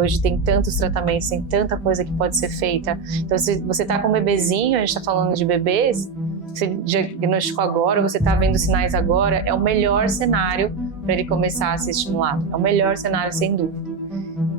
Hoje tem tantos tratamentos, tem tanta coisa que pode ser feita. Então, se você está com um bebezinho, a gente está falando de bebês, você diagnosticou agora, você está vendo sinais agora, é o melhor cenário para ele começar a ser estimulado. É o melhor cenário, sem dúvida.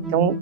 Então,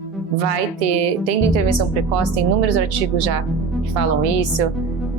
tendo intervenção precoce, tem inúmeros artigos já que falam isso,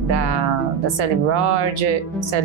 da Sally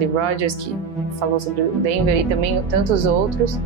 Rogers, que falou sobre o Denver, e também tantos outros,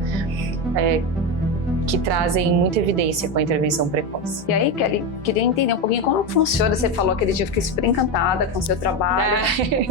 que trazem muita evidência com a intervenção precoce. E aí, Kelly, queria entender um pouquinho como funciona. Você falou aquele dia, eu fiquei super encantada com o seu trabalho,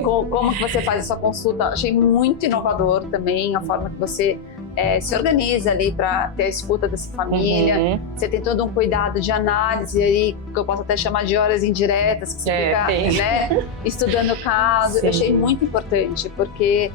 como que você faz a sua consulta. Achei muito inovador também a forma que você se organiza ali para ter a escuta dessa família. Uhum. Você tem todo um cuidado de análise aí, que eu posso até chamar de horas indiretas, que você fica estudando o caso. Sim. Eu achei muito importante, porque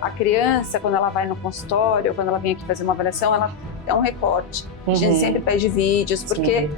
a criança, quando ela vai no consultório, quando ela vem aqui fazer uma avaliação, ela é um recorte. A gente sempre pede vídeos, porque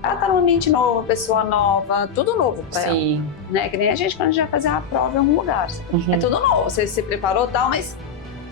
ela tá num ambiente novo, pessoa nova, tudo novo pra ela. Né? Que nem a gente, quando a gente vai fazer a prova em algum lugar. É tudo novo, você se preparou e tal, mas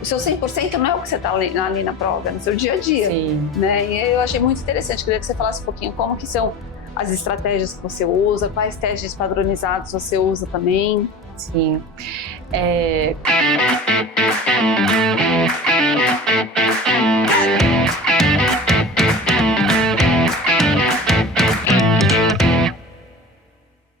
o seu 100% não é o que você tá ali na prova, é no seu dia a dia. Né? E eu achei muito interessante, queria que você falasse um pouquinho como que são as estratégias que você usa, quais testes padronizados você usa também. Sim.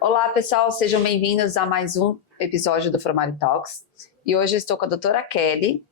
Olá, pessoal, sejam bem-vindos a mais um episódio do Formari Talks. E hoje eu estou com a doutora Kelly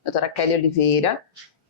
Oliveira,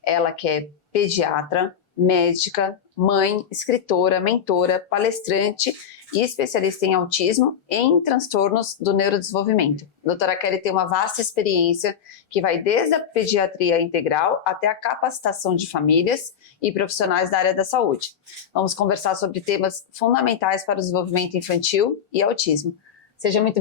ela que é pediatra, médica, mãe, escritora, mentora, palestrante e especialista em autismo e em transtornos do neurodesenvolvimento. A doutora Kelly tem uma vasta experiência que vai desde a pediatria integral até a capacitação de famílias e profissionais da área da saúde. Vamos conversar sobre temas fundamentais para o desenvolvimento infantil e autismo. Seja muito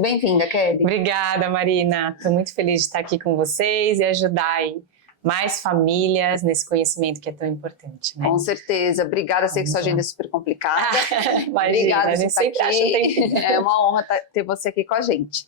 bem-vinda, Kelly. Obrigada, Marina. Estou muito feliz de estar aqui com vocês e ajudar aí mais famílias nesse conhecimento que é tão importante, né? Com certeza. Obrigada. Sei que sua agenda é super complicada. Obrigada, a gente sempre acha um tempinho. É uma honra ter você aqui com a gente.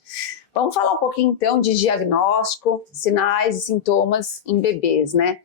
Vamos falar um pouquinho, então, de diagnóstico, sinais e sintomas em bebês, né?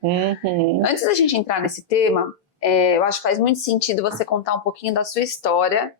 Antes da gente entrar nesse tema, eu acho que faz muito sentido você contar um pouquinho da sua história,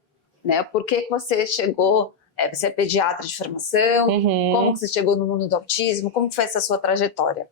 né? Por que você chegou... Você é pediatra de formação, como você chegou no mundo do autismo, como foi essa sua trajetória?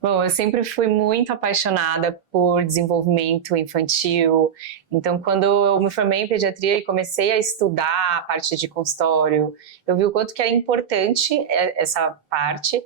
Bom, eu sempre fui muito apaixonada por desenvolvimento infantil, então quando eu me formei em pediatria e comecei a estudar a parte de consultório, eu vi o quanto que era importante essa parte,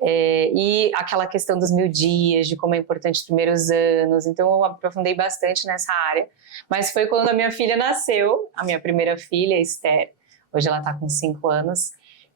e aquela questão dos 1000 dias, de como é importante os primeiros anos, então eu aprofundei bastante nessa área, mas foi quando a minha filha nasceu, a minha primeira filha, Esther, hoje ela está com 5 anos,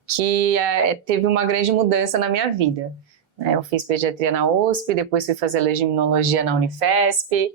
que teve uma grande mudança na minha vida. Eu fiz pediatria na USP, depois fui fazer legiminologia na Unifesp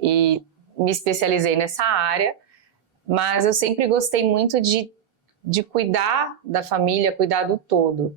e me especializei nessa área, mas eu sempre gostei muito de cuidar da família, cuidar do todo.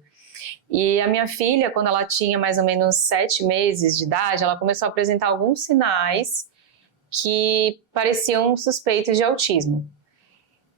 E a minha filha, quando ela tinha mais ou menos 7 meses de idade, ela começou a apresentar alguns sinais que pareciam suspeitos de autismo.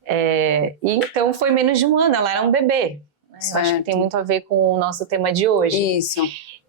E então foi menos de 1 ano, ela era um bebê. Eu acho que tem muito a ver com o nosso tema de hoje. Isso.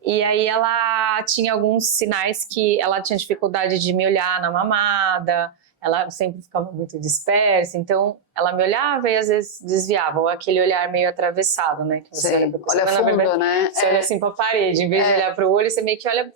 E aí ela tinha alguns sinais que ela tinha dificuldade de me olhar na mamada, ela sempre ficava muito dispersa, então ela me olhava e às vezes desviava, ou aquele olhar meio atravessado, né? Que você olha fundo, né? Você olha assim para a parede, em vez de olhar para o olho, você meio que olha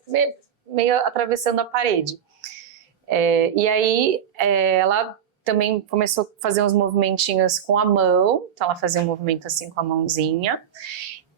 meio atravessando a parede. E aí ela também começou a fazer uns movimentinhos com a mão, então ela fazia um movimento assim com a mãozinha,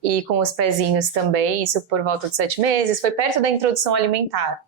e com os pezinhos também, isso por volta de 7 meses, foi perto da introdução alimentar.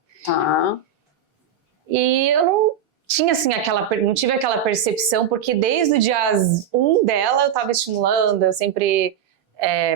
E eu não tinha assim não tive aquela percepção, porque desde o dia 1 dela eu estava estimulando, eu sempre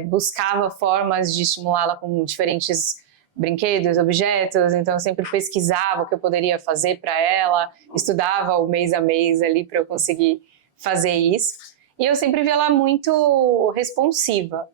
buscava formas de estimulá-la com diferentes brinquedos, objetos, então eu sempre pesquisava o que eu poderia fazer para ela, estudava o mês a mês ali para eu conseguir fazer isso, e eu sempre vi ela muito responsiva.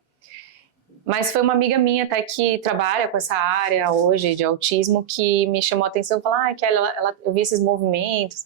Mas foi uma amiga minha até que trabalha com essa área hoje de autismo que me chamou a atenção e falou, Kelly, eu vi esses movimentos.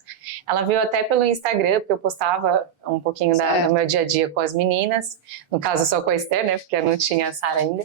Ela viu até pelo Instagram, porque eu postava um pouquinho do meu dia a dia com as meninas, no caso só com a Esther, né, porque eu não tinha a Sara ainda.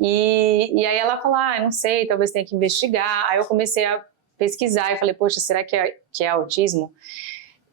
E aí ela falou, não sei, talvez tenha que investigar. Aí eu comecei a pesquisar e falei, poxa, será que é autismo?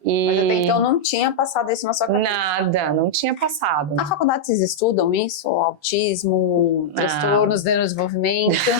Mas até então não tinha passado isso na sua cabeça? Nada, não tinha passado. Na faculdade vocês estudam isso? Autismo, transtornos, neurodesenvolvimento?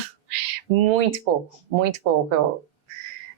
Muito pouco, muito pouco.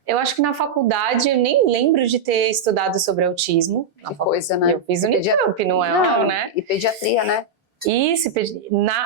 Eu acho que na faculdade eu nem lembro de ter estudado sobre autismo. Que coisa, né? Eu fiz Unicamp, não é? Né? E pediatria, né? Isso,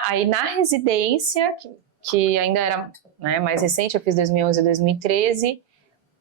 aí na residência, que ainda era, né, mais recente, eu fiz 2011 e 2013,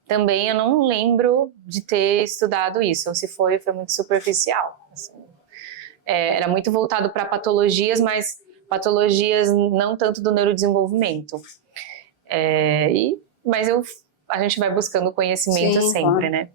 também eu não lembro de ter estudado isso, ou se foi muito superficial. Assim. Era muito voltado para patologias, mas patologias não tanto do neurodesenvolvimento. Mas a gente vai buscando conhecimento sempre, né?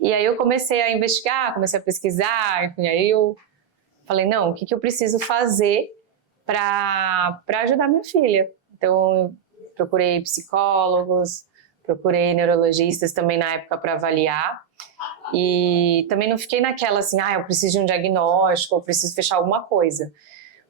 E aí eu comecei a investigar, comecei a pesquisar, enfim, aí eu falei, não, o que eu preciso fazer para ajudar minha filha? Então, eu procurei psicólogos, procurei neurologistas também na época para avaliar, e também não fiquei naquela assim, eu preciso de um diagnóstico, eu preciso fechar alguma coisa.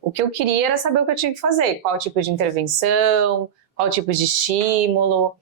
O que eu queria era saber o que eu tinha que fazer, qual tipo de intervenção, qual tipo de estímulo,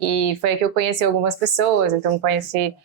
e foi aí que eu conheci algumas pessoas. Então conheci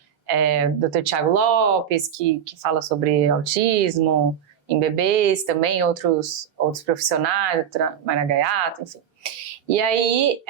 o Dr. Tiago Lopes, que fala sobre autismo em bebês também, outros profissionais, a doutora Mayra Gaiato, enfim. E aí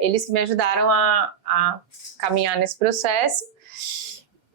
eles que me ajudaram a caminhar nesse processo,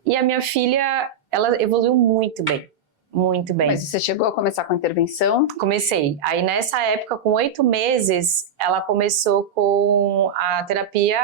e a minha filha, ela evoluiu muito bem. Muito bem. Mas você chegou a começar com a intervenção? Comecei. Aí nessa época, com 8 meses, ela começou com a terapia,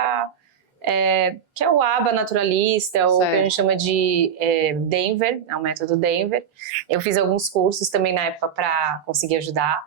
que é o ABA naturalista, ou que a gente chama de Denver, é o método Denver. Eu fiz alguns cursos também na época para conseguir ajudar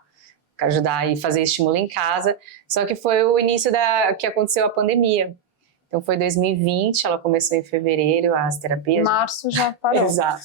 e fazer estímulo em casa. Só que foi o início que aconteceu a pandemia. Então foi 2020, ela começou em fevereiro as terapias. Março já parou. Exato.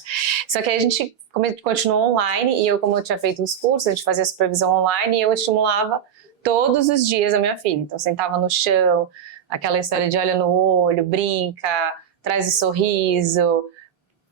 Só que aí a gente continuou online, e como eu tinha feito os cursos, a gente fazia supervisão online, e eu estimulava todos os dias a minha filha. Então sentava no chão, aquela história de olha no olho, brinca, traz o sorriso.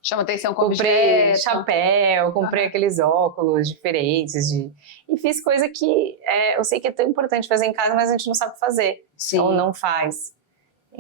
Chama atenção com comprei chapéu, comprei aqueles óculos diferentes. E fiz coisa que eu sei que é tão importante fazer em casa, mas a gente não sabe fazer. Sim. Ou não faz.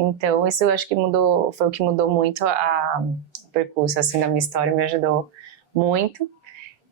Então, isso eu acho que foi o que mudou muito o percurso assim, da minha história, me ajudou muito.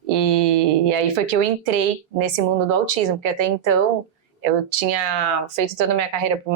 E aí foi que eu entrei nesse mundo do autismo, porque até então eu tinha feito toda a minha carreira para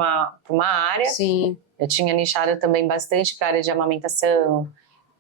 uma área. Sim. Eu tinha nichado também bastante para a área de amamentação,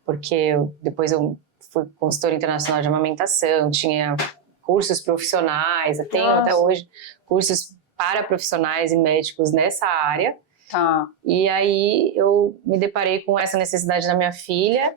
porque depois eu fui consultora internacional de amamentação, tinha cursos profissionais, eu tenho até hoje cursos para profissionais e médicos nessa área. Tá. E aí eu me deparei com essa necessidade da minha filha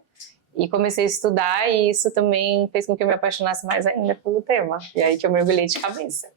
e comecei a estudar, e isso também fez com que eu me apaixonasse mais ainda pelo tema. E aí que eu mergulhei de cabeça.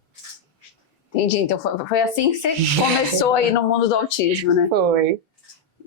Entendi. Então foi assim que você começou aí no mundo do autismo, né? Foi.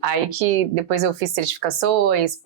Aí que depois eu fiz certificações,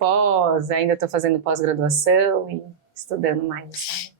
ainda estou fazendo pós-graduação e estudando mais.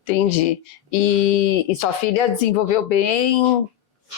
Entendi. E sua filha desenvolveu bem?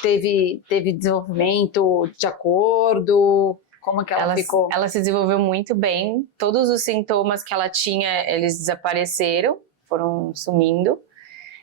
Teve desenvolvimento de acordo? Como que ela ficou? Ela se desenvolveu muito bem. Todos os sintomas que ela tinha, eles desapareceram, foram sumindo.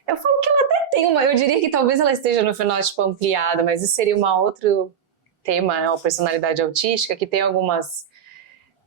Eu falo que ela até tem eu diria que talvez ela esteja no fenótipo ampliado, mas isso seria outro tema, né? A personalidade autística, que tem algumas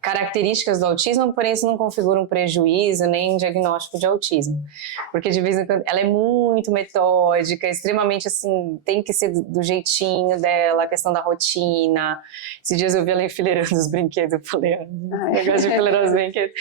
características do autismo, porém isso não configura um prejuízo nem um diagnóstico de autismo. Porque de vez em quando ela é muito metódica, extremamente assim, tem que ser do jeitinho dela, a questão da rotina. Esses dias eu vi ela enfileirando os brinquedos, eu falei, eu gosto de enfileirar os brinquedos.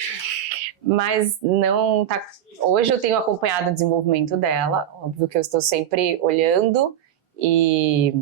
Mas não tá. Hoje eu tenho acompanhado o desenvolvimento dela, óbvio que eu estou sempre olhando e,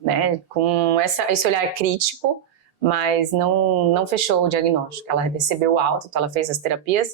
né, com esse olhar crítico, mas não fechou o diagnóstico. Ela recebeu alta, então ela fez as terapias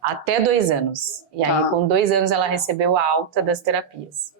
até 2 anos. E aí, com 2 anos, ela recebeu a alta das terapias.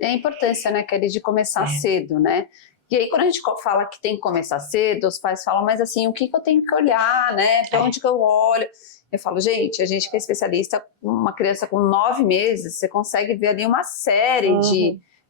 É a importância, né, Kelly, de começar cedo, né? E aí, quando a gente fala que tem que começar cedo, os pais falam, mas assim, o que eu tenho que olhar, né? Para onde que eu olho? Eu falo, gente, a gente que é especialista, uma criança com 9 meses, você consegue ver ali uma série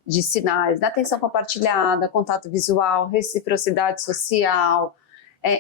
de sinais, da atenção compartilhada, contato visual, reciprocidade social,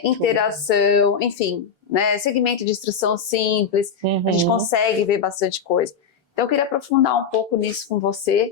interação, enfim, né, segmento de instrução simples, a gente consegue ver bastante coisa. Então, eu queria aprofundar um pouco nisso com você.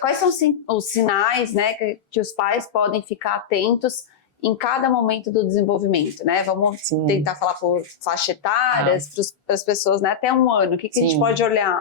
Quais são os sinais, né, que os pais podem ficar atentos em cada momento do desenvolvimento, né? Vamos tentar falar por faixa etárias, para as pessoas, né? Até 1 ano, o que a gente pode olhar?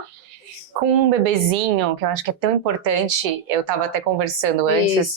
Com um bebezinho, que eu acho que é tão importante, eu estava até conversando antes,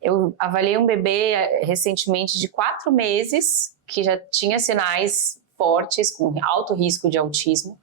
eu avaliei um bebê recentemente de 4 meses, que já tinha sinais fortes, com alto risco de autismo,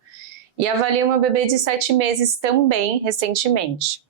e avaliei uma bebê de 7 meses também, recentemente,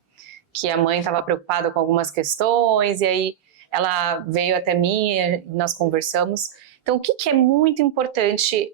que a mãe estava preocupada com algumas questões, e aí ela veio até mim e nós conversamos. Então, o que é muito importante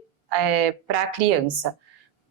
para a criança?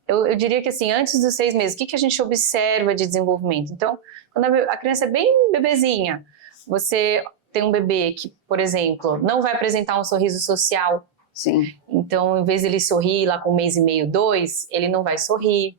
Eu diria que assim, antes dos 6 meses, o que a gente observa de desenvolvimento? Então, quando a criança é bem bebezinha, você tem um bebê que, por exemplo, não vai apresentar um sorriso social. Sim. Então, em vez de ele sorrir lá com 1 mês e meio, 2, ele não vai sorrir.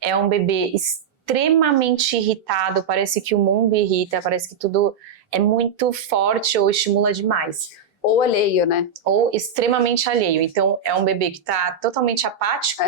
É um bebê extremamente irritado, parece que o mundo irrita, parece que tudo é muito forte ou estimula demais. Ou alheio, né? Ou extremamente alheio. Então, é um bebê que está totalmente apático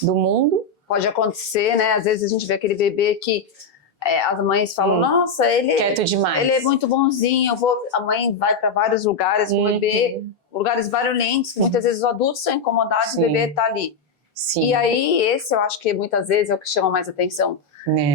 do mundo. Pode acontecer, né? Às vezes a gente vê aquele bebê que as mães falam, nossa, ele quieto demais. Ele é muito bonzinho, a mãe vai para vários lugares com o bebê, lugares barulhentos, que muitas vezes os adultos são incomodados e o bebê está ali. Sim. E aí, esse eu acho que muitas vezes é o que chama mais atenção.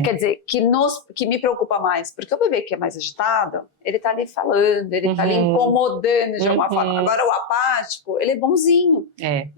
Quer dizer, que me preocupa mais, porque o bebê que é mais agitado, ele tá ali falando, ele tá ali incomodando de alguma forma. Agora o apático, ele é bonzinho.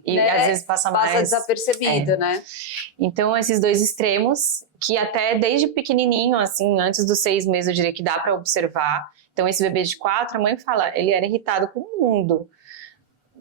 E né? às vezes passa desapercebido, né? Então esses 2 extremos, que até desde pequenininho, assim, antes dos 6 meses eu diria que dá para observar. Então esse bebê de 4, a mãe fala, ele era irritado com o mundo.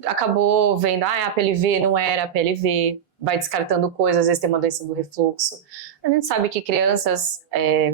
Acabou vendo, a PLV não era a PLV. Vai descartando coisas, às vezes tem uma doença do refluxo. A gente sabe que crianças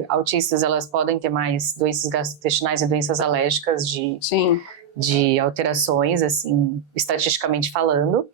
autistas, elas podem ter mais doenças gastrointestinais e doenças alérgicas de alterações, assim, estatisticamente falando.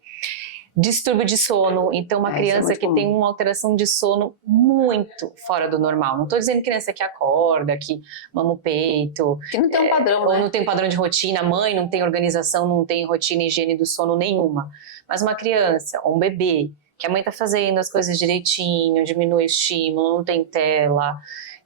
Distúrbio de sono, então uma criança que tem uma alteração de sono muito fora do normal. Não estou dizendo criança que acorda, que mama o peito. Que não tem um padrão, ou não tem padrão de rotina, a mãe não tem organização, não tem rotina e higiene do sono nenhuma. Mas uma criança ou um bebê que a mãe está fazendo as coisas direitinho, diminui o estímulo, não tem tela,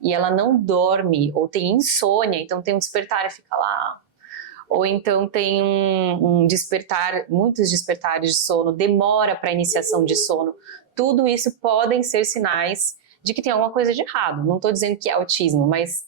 e ela não dorme, ou tem insônia, então tem um despertar e fica lá. Ou então tem um despertar, muitos despertares de sono, demora para a iniciação de sono. Tudo isso podem ser sinais de que tem alguma coisa de errado. Não estou dizendo que é autismo, mas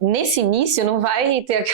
nesse início não vai ter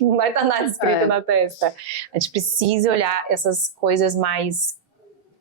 não vai estar nada escrito na testa. A gente precisa olhar essas coisas mais...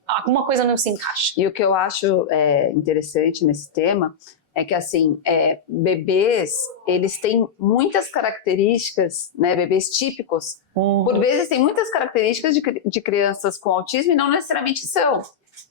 Alguma coisa não se encaixa. E o que eu acho interessante nesse tema é que, assim, bebês, eles têm muitas características, né, bebês típicos, por vezes tem muitas características de crianças com autismo e não necessariamente são,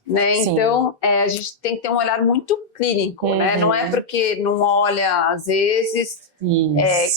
né? Então, a gente tem que ter um olhar muito clínico, né? Não é porque não olha, às vezes,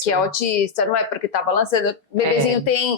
que é autista, não é porque tá balançando, o bebezinho tem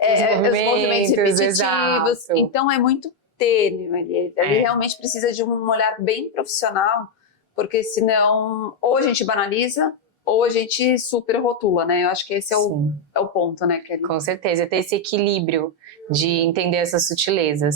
os movimentos repetitivos, então é muito tênue, ele realmente precisa de um olhar bem profissional, porque senão ou a gente banaliza ou a gente super rotula, né? Eu acho que esse é o ponto, né, Kelly? Com certeza, ter esse equilíbrio de entender essas sutilezas.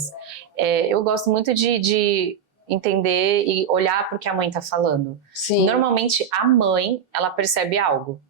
Eu gosto muito de entender e olhar para o que a mãe está falando. Normalmente a mãe, ela percebe algo,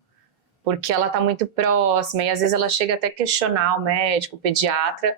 porque ela está muito próxima e às vezes ela chega até a questionar o médico, o pediatra.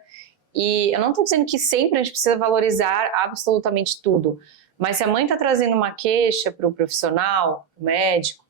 E eu não estou dizendo que sempre a gente precisa valorizar absolutamente tudo, mas se a mãe está trazendo uma queixa para o profissional, o médico,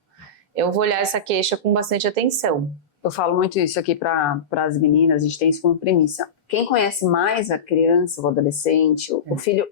eu vou olhar essa queixa com bastante atenção. Eu falo muito isso aqui para as meninas, a gente tem isso como premissa. Quem conhece mais a criança, o adolescente, o filho,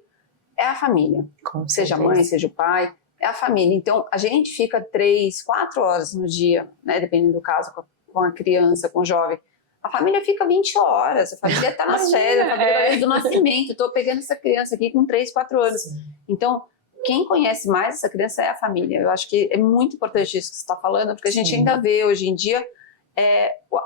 é a família. Seja a mãe, seja o pai, é a família. Então, a gente fica 3, 4 horas no dia, né, dependendo do caso, com a criança, com o jovem. A família fica 20 horas, a família está nas férias, a família vai do nascimento. Estou pegando essa criança aqui com 3, 4 anos. Então, quem conhece mais essa criança é a família. Eu acho que é muito importante isso que você está falando, porque a gente ainda vê hoje em dia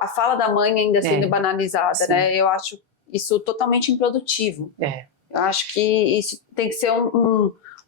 a fala da mãe ainda sendo banalizada, né? Eu acho isso totalmente improdutivo. Eu acho que isso tem que ser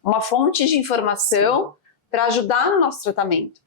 uma fonte de informação para ajudar no nosso tratamento.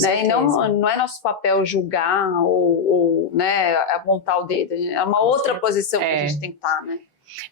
Né? E não é nosso papel julgar ou né, apontar o dedo. É uma outra posição que a gente tem que estar, né?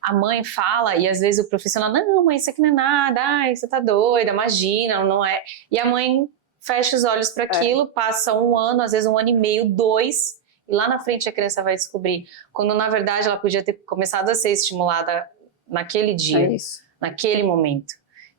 a mãe fala e às vezes o profissional, não, mãe, isso aqui não é nada, ai, você tá doida, imagina, não é. E a mãe fecha os olhos para aquilo, passa 1 ano, às vezes 1 ano e meio, 2, e lá na frente a criança vai descobrir. Quando na verdade ela podia ter começado a ser estimulada naquele dia, naquele momento.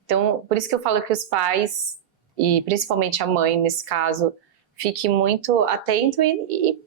Então, por isso que eu falo que os pais, e principalmente a mãe nesse caso, fique muito atento e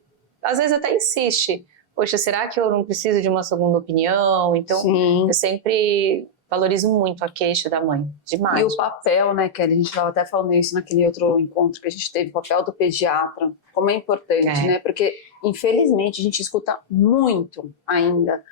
às vezes até insiste. Poxa, será que eu não preciso de uma segunda opinião? Então, eu sempre valorizo muito a queixa da mãe, demais. E o papel, né, Kelly, a gente estava até falando isso naquele outro encontro que a gente teve, o papel do pediatra, como é importante, né? Porque, infelizmente, a gente escuta muito ainda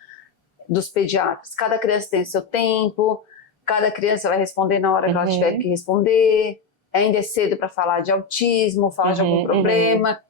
dos pediatras. Cada criança tem o seu tempo, cada criança vai responder na hora que ela tiver que responder, ainda é cedo para falar de autismo, falar de algum problema.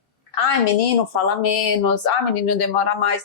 Menino fala menos, menino demora mais.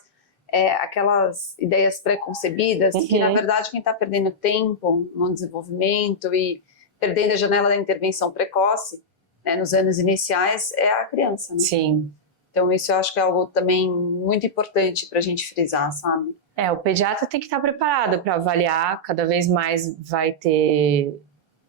Aquelas ideias preconcebidas que, na verdade, quem está perdendo tempo no desenvolvimento e perdendo a janela da intervenção precoce, né, nos anos iniciais, é a criança, né? Sim. Então, isso eu acho que é algo também muito importante para a gente frisar, sabe? O pediatra tem que estar preparado para avaliar, cada vez mais vai ter,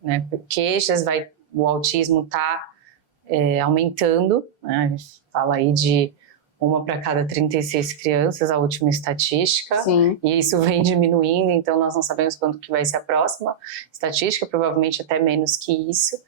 né, queixas, o autismo está aumentando, né? A gente fala aí de 1 para cada 36 crianças, a última estatística. Sim. E isso vem diminuindo, então nós não sabemos quando que vai ser a próxima estatística, provavelmente até menos que isso.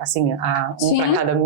Assim, 1 para cada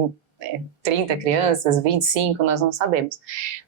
30 crianças, 25, nós não sabemos.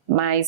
Mas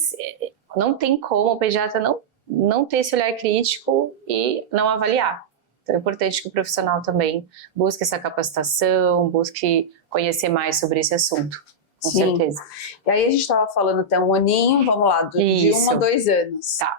não tem como o pediatra não ter esse olhar crítico e não avaliar. Então é importante que o profissional também busque essa capacitação, busque conhecer mais sobre esse assunto. Com certeza. E aí a gente estava falando até 1 aninho, vamos lá, de 1 a 2 anos. Tá.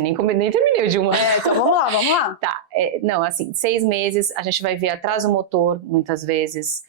Nem terminei de 1 ano. Então vamos lá. Tá. Não, assim, 6 meses a gente vai ver atraso motor, muitas vezes.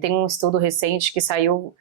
Tem um estudo recente que saiu,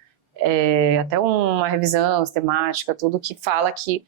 até uma revisão sistemática, tudo, que fala que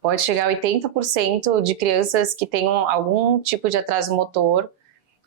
pode chegar a 80% de crianças que tenham algum tipo de atraso motor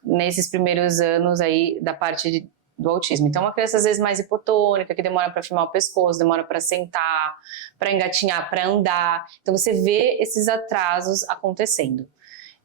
nesses primeiros anos aí da parte do autismo. Então, uma criança às vezes mais hipotônica, que demora para firmar o pescoço, demora para sentar, para engatinhar, para andar. Então, você vê esses atrasos acontecendo.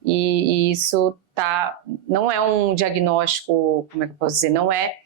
E isso não é um diagnóstico, como é que eu posso dizer, não é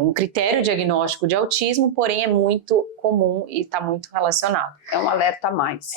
um critério diagnóstico de autismo, porém é muito comum e está muito relacionado. É um alerta a mais.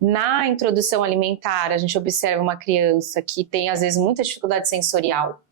Na introdução alimentar, a gente observa uma criança que tem, às vezes, muita dificuldade sensorial,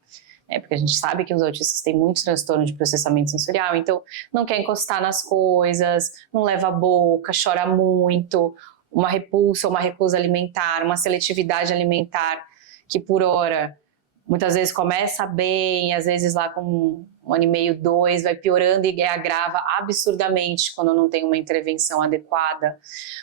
porque a gente sabe que os autistas têm muito transtorno de processamento sensorial, então não quer encostar nas coisas, não leva a boca, chora muito, uma repulsa, uma recusa alimentar, uma seletividade alimentar que por hora muitas vezes começa bem, às vezes lá com 1 ano e meio, 2, vai piorando e agrava absurdamente quando não tem uma intervenção adequada.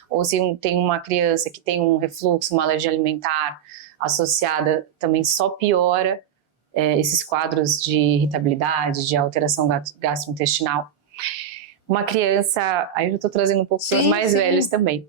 Ou se tem uma criança que tem um refluxo, uma alergia alimentar associada, também só piora esses quadros de irritabilidade, de alteração gastrointestinal. Uma criança, aí eu estou trazendo um pouco para os mais velhos também.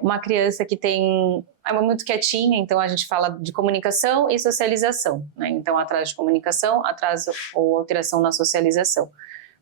Uma criança que é muito quietinha, então a gente fala de comunicação e socialização, né? Então, atraso de comunicação, atraso ou alteração na socialização.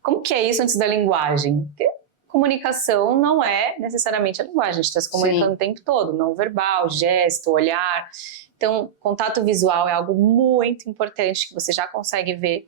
Como que é isso antes da linguagem? Porque comunicação não é necessariamente a linguagem, a gente está se comunicando o tempo todo, não verbal, gesto, olhar. Então, contato visual é algo muito importante que você já consegue ver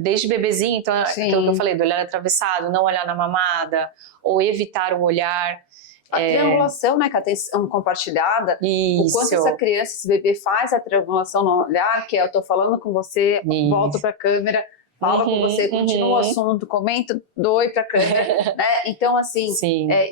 desde bebezinho. Então, aquilo que eu falei, do olhar atravessado, não olhar na mamada, ou evitar o olhar. A triangulação, né, que a atenção compartilhada, Isso. O quanto essa criança, esse bebê faz a triangulação no olhar, que eu tô falando com você, volto para a câmera, falo com você, continuo o assunto, comento, dou para a câmera, né? Então, assim,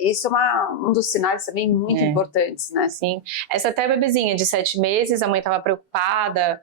isso é um dos sinais também muito importantes, né? Sim. Essa até bebezinha de 7 meses, a mãe estava preocupada,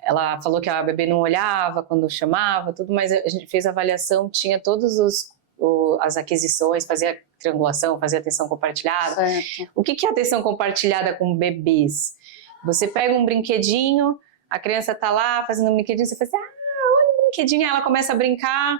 ela falou que a bebê não olhava quando chamava, tudo, mas a gente fez a avaliação, tinha todos as aquisições, fazia triangulação, fazia atenção compartilhada. Certo. O que é atenção compartilhada com bebês? Você pega um brinquedinho, a criança tá lá fazendo um brinquedinho, você fala assim, olha o brinquedinho, aí ela começa a brincar,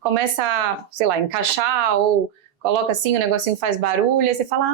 começa, sei lá, encaixar, ou coloca assim, o negocinho faz barulho, aí você fala,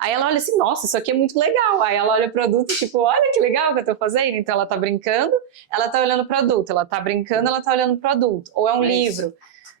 aí ela olha assim, nossa, isso aqui é muito legal. Aí ela olha o produto, tipo, olha que legal que eu tô fazendo. Então ela tá brincando, ela tá olhando o produto, ela tá brincando, ela tá olhando o produto. Ou é um livro.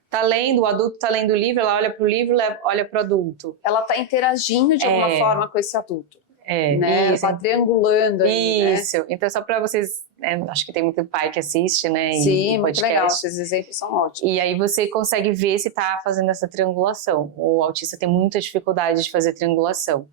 tá lendo, o adulto tá lendo o livro, ela olha pro livro, olha pro adulto. Ela tá interagindo de alguma forma com esse adulto. Né? Isso. Ela tá triangulando aí, isso. Né? Então, só para vocês, acho que tem muito pai que assiste, né? Sim, muito legal. Esses exemplos são ótimos. E aí você consegue ver se tá fazendo essa triangulação. O autista tem muita dificuldade de fazer triangulação.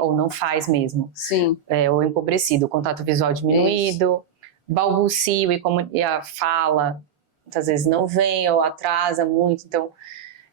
Ou não faz mesmo. Sim. Ou empobrecido, o contato visual diminuído, balbucio e a fala muitas vezes não vem ou atrasa muito. Então,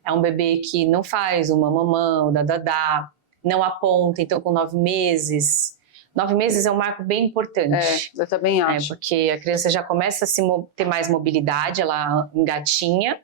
é um bebê que não faz o mamamã, o dadadá, não aponta. Então, com 9 meses... 9 meses é um marco bem importante. Eu também acho. Porque a criança já começa a ter mais mobilidade, ela engatinha.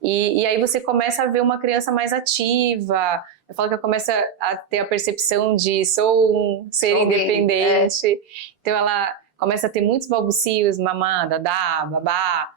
E aí você começa a ver uma criança mais ativa. Eu falo que ela começa a ter a percepção de sou um ser independente. Então ela começa a ter muitos balbucios, mamã, dadá, babá,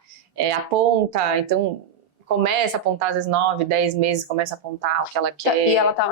aponta. Então começa a apontar às vezes 9, 10 meses, começa a apontar o que ela quer. E ela tá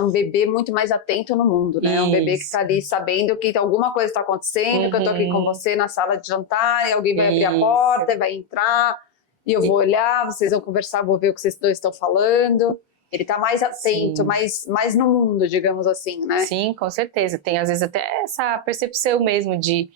um bebê muito mais atento no mundo, né? Um bebê que tá ali sabendo que alguma coisa tá acontecendo, que eu tô aqui com você na sala de jantar, e alguém vai abrir a porta, e vai entrar, e eu vou olhar, vocês vão conversar, vou ver o que vocês dois estão falando. Ele tá mais atento, mais no mundo, digamos assim, né? Sim, com certeza. Tem às vezes até essa percepção mesmo de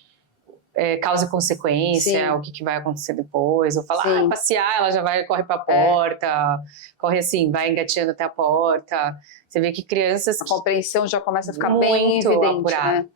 causa e consequência, o que vai acontecer depois, ou falar, passear, ela já corre para a porta, corre assim, vai engateando até a porta. Você vê que crianças... A compreensão já começa a ficar bem evidente, né?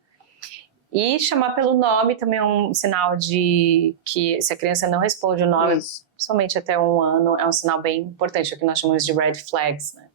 E chamar pelo nome também é um sinal de que se a criança não responde o nome, principalmente até 1 ano, é um sinal bem importante, o que nós chamamos de red flags, né?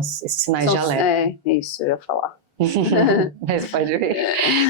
Esses sinais de alerta. Isso, eu ia falar. Mas pode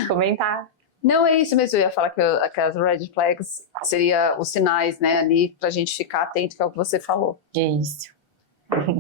comentar. Não, é isso mesmo, eu ia falar que as red flags seriam os sinais, né, ali pra gente ficar atento, que é o que você falou. Isso.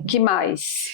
Que mais?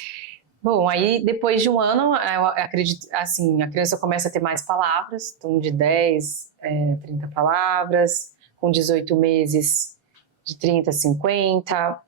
Bom, aí depois de 1 ano, eu acredito, assim, a criança começa a ter mais palavras, então de 10, 30 palavras, com 18 meses, de 30 a 50,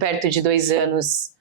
perto de 2 anos,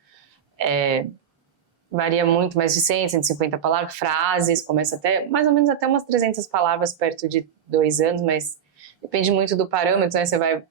varia muito, mais de 100, 150 palavras, frases, começa até, mais ou menos até umas 300 palavras perto de 2 anos, mas depende muito do parâmetro, né?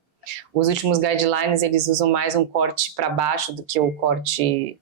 Os últimos guidelines, eles usam mais um corte para baixo do que o corte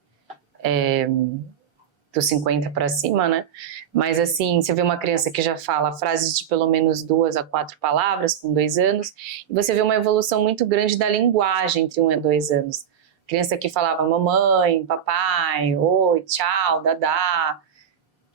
dos 50 para cima, né? Mas assim, você vê uma criança que já fala frases de pelo menos 2 a 4 palavras com 2 anos, e você vê uma evolução muito grande da linguagem entre 1 e 2 anos. Criança que falava mamãe, papai, oi, tchau, dadá,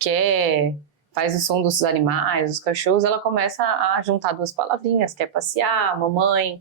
quer, faz o som dos animais, dos cachorros, ela começa a juntar 2 palavrinhas, quer passear, mamãe,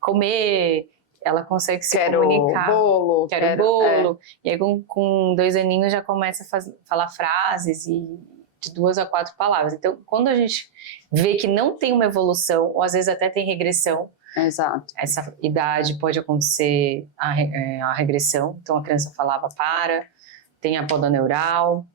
comer, ela consegue se comunicar. Bolo, quero bolo. E aí com 2 aninhos já começa a falar frases de 2 a 4 palavras. Então, quando a gente vê que não tem uma evolução, ou às vezes até tem regressão, exato. Essa idade pode acontecer a regressão, então a criança falava tem a poda neural,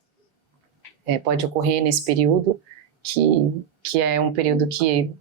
pode ocorrer nesse período, que é um período que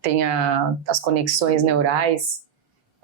tem as conexões neurais,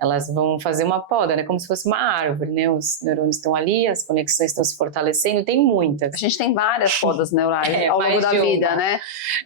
elas vão fazer uma poda, né? Como se fosse uma árvore, né? Os neurônios estão ali, as conexões estão se fortalecendo, tem muitas. A gente tem várias podas neurais ao longo da vida, né?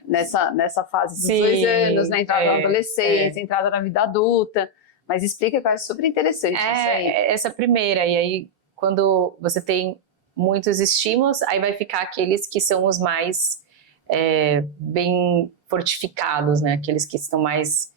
Nessa fase dos 2 anos, na entrada na adolescência, entrada na vida adulta. Mas explica que é super interessante isso aí. Essa primeira, e aí quando você tem muitos estímulos, aí vai ficar aqueles que são os mais bem fortificados, né? Aqueles que estão mais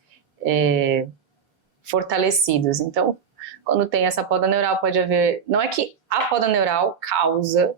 fortalecidos. Então, quando tem essa poda neural, pode haver... Não é que a poda neural causa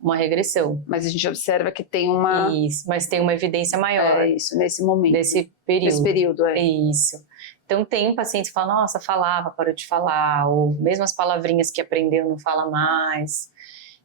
uma regressão. Mas a gente observa que tem uma... Isso, mas tem uma evidência maior. Isso, nesse momento. Nesse período. Isso. Então, tem pacientes que falam, nossa, falava, parou de falar, ou mesmo as palavrinhas que aprendeu não fala mais.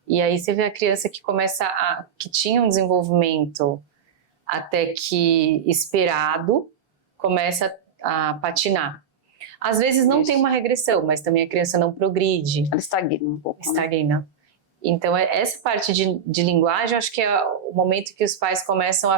E aí você vê a criança que que tinha um desenvolvimento até que esperado, começa a patinar. Às vezes não tem uma regressão, mas também a criança não progride. Ela estagna um pouco. Estagna. Então, essa parte de linguagem, eu acho que é o momento que os pais começam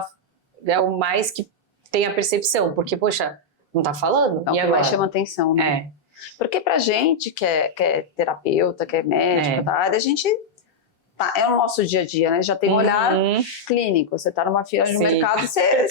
é o mais que tem a percepção, porque, poxa, não tá falando? Não, e agora? Mais chama atenção, né? Porque pra gente que é terapeuta, que é médico da área, a gente é o nosso dia a dia, né? Já tem um olhar clínico. Você tá numa fila de mercado, você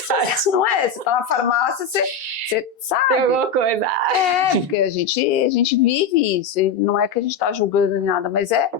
não é? Você tá na farmácia, você sabe. Tem alguma coisa. Porque a gente vive isso. E não é que a gente tá julgando nem nada, mas é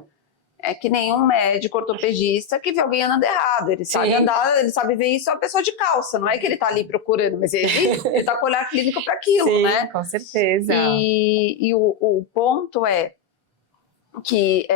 que nenhum médico ortopedista que vê alguém andando errado. Ele sabe andar, ele sabe ver isso, é uma pessoa de calça. Não é que ele tá ali procurando, mas ele tá com olhar clínico para aquilo, Sim, né? Com certeza. E o ponto é que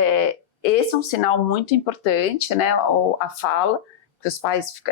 esse é um sinal muito importante, né? A fala, que os pais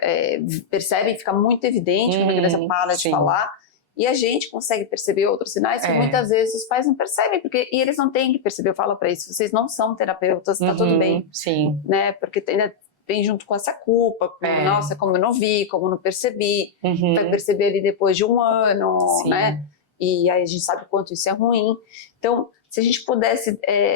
percebem, fica muito evidente quando a criança para de falar. E a gente consegue perceber outros sinais que muitas vezes os pais não percebem, e eles não têm que perceber. Eu falo para isso, vocês não são terapeutas, tá tudo bem. Sim. Né? Porque ainda vem junto com essa culpa, nossa, como eu não vi, como eu não percebi, vai perceber ali depois de um ano, né? E aí a gente sabe o quanto isso é ruim. Então, se a gente pudesse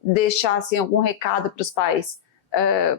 deixar assim, algum recado para os pais,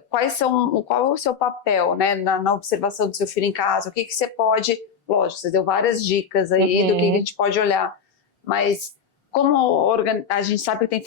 qual é o seu papel, né, na observação do seu filho em casa, o que você pode... Lógico, você deu várias dicas aí do que a gente pode olhar, mas como a gente sabe que tem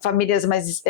famílias mais...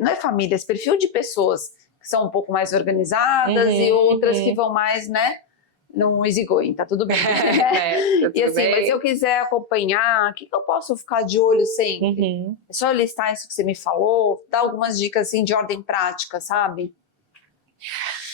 não é famílias, perfil de pessoas que são um pouco mais organizadas e outras que vão mais, né, no easygoing, tá tudo bem. Tá tudo e assim, bem. mas se eu quiser acompanhar, o que eu posso ficar de olho sempre? É só listar isso que você me falou, dar algumas dicas assim de ordem prática, sabe?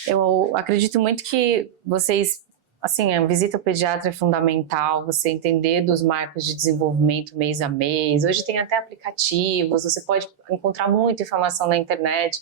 Eu acredito muito que vocês, assim, a visita ao pediatra é fundamental, você entender dos marcos de desenvolvimento mês a mês. Hoje tem até aplicativos, você pode encontrar muita informação na internet.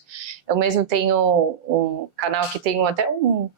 Eu mesmo tenho um canal que tem até um...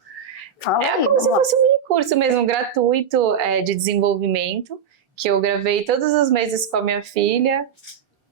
como se fosse um mini curso mesmo, gratuito, de desenvolvimento, que eu gravei todos os meses com a minha filha,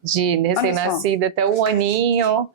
de recém-nascida até 1 aninho,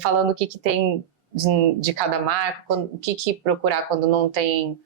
falando o que tem de cada marca, o que procurar quando não tem,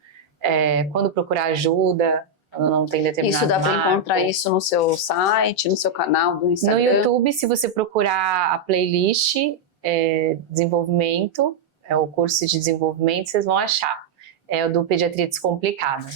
quando procurar ajuda, quando não tem determinado Isso dá para marco. encontrar isso no seu site, no seu canal do Instagram? No YouTube, se você procurar a playlist desenvolvimento, o curso de desenvolvimento, vocês vão achar. É o do Pediatria Descomplicada.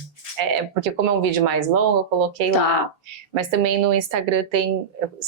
Porque como é um vídeo mais longo, eu coloquei lá. Mas também no Instagram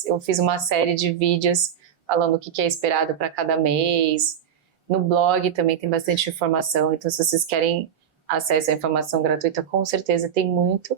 eu fiz uma série de vídeos falando o que é esperado para cada mês. No blog também tem bastante informação. Então, se vocês querem acesso à informação gratuita, com certeza tem muito.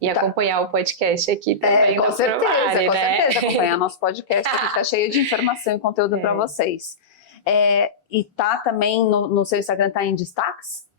E acompanhar o podcast aqui também. Com certeza. Acompanhar nosso podcast, que está cheio de informação e conteúdo para vocês. E tá também no seu Instagram, tá em destaques?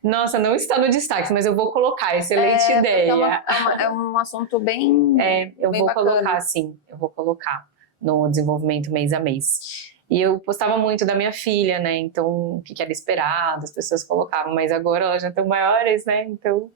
Nossa, não está no destaque, mas eu vou colocar. Excelente ideia. É um assunto bem eu bem vou bacana. colocar, sim. Eu vou colocar no desenvolvimento mês a mês. E eu postava muito da minha filha, né? Então, o que era esperado, as pessoas colocavam. Mas agora elas já estão maiores, né? Então,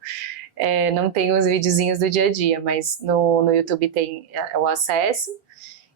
não tem os videozinhos do dia a dia. Mas no YouTube tem o acesso.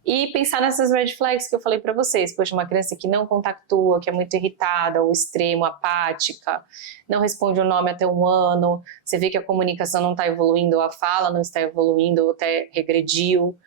E pensar nessas red flags que eu falei para vocês. Poxa, uma criança que não contactua, que é muito irritada, ou extremo, apática, não responde o nome até 1 ano, você vê que a comunicação não está evoluindo, ou a fala não está evoluindo, ou até regrediu.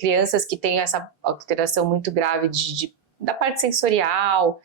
Crianças que têm essa alteração muito grave da parte sensorial,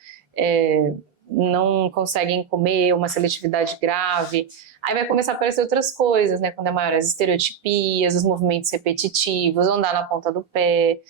não conseguem comer, uma seletividade grave. Aí vai começar a aparecer outras coisas, né? Quando é maior, as estereotipias, os movimentos repetitivos, andar na ponta do pé.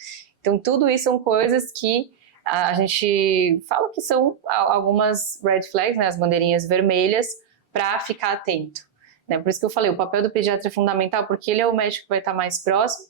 Então, tudo isso são coisas que a gente fala que são algumas red flags, né? As bandeirinhas vermelhas, para ficar atento. Né? Por isso que eu falei, o papel do pediatra é fundamental, porque ele é o médico que vai estar mais próximo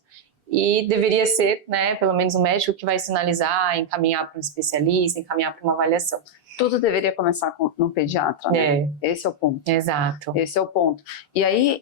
e deveria ser, né, pelo menos o médico que vai sinalizar, encaminhar para um especialista, encaminhar para uma avaliação. Tudo deveria começar no pediatra, né? Esse é o ponto. Exato. Esse é o ponto. E aí,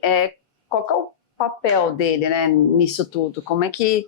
qual que é o papel dele, né, nisso tudo? Como é que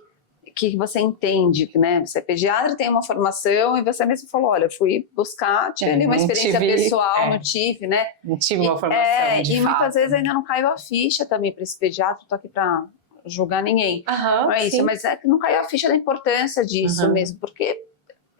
você entende, né? Você é pediatra, tem uma formação e você mesmo falou, olha, eu fui buscar, tive uma experiência pessoal, não tive, né? Não tive uma formação, de e fato. muitas vezes ainda não caiu a ficha também para esse pediatra, tô aqui para julgar ninguém. Não é isso, mas é que não caiu a ficha da importância disso mesmo, porque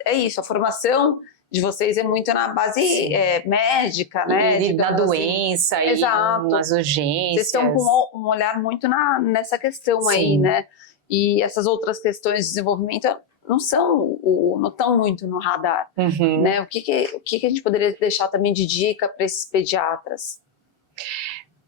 é isso, a formação de vocês é muito na base médica, né? E da doença, assim. Exato. E nas urgências. Vocês estão com um olhar muito nessa questão aí, né? E essas outras questões de desenvolvimento não estão muito no radar, né? O que a gente poderia deixar também de dica para esses pediatras?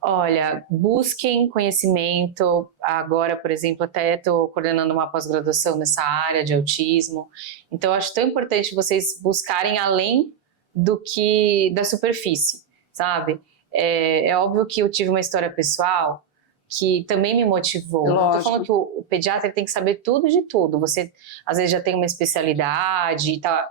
Olha, busquem conhecimento. Agora, por exemplo, até estou coordenando uma pós-graduação nessa área de autismo. Então, eu acho tão importante vocês buscarem além do que da superfície, sabe? É óbvio que eu tive uma história pessoal que também me motivou. Não estou falando que o pediatra tem que saber tudo de tudo. Você, às vezes, já tem uma especialidade e está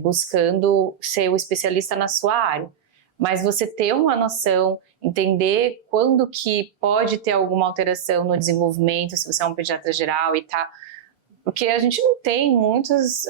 buscando ser o especialista na sua área. Mas você ter uma noção, entender quando que pode ter alguma alteração no desenvolvimento, se você é um pediatra geral e tá... Porque a gente não tem muitos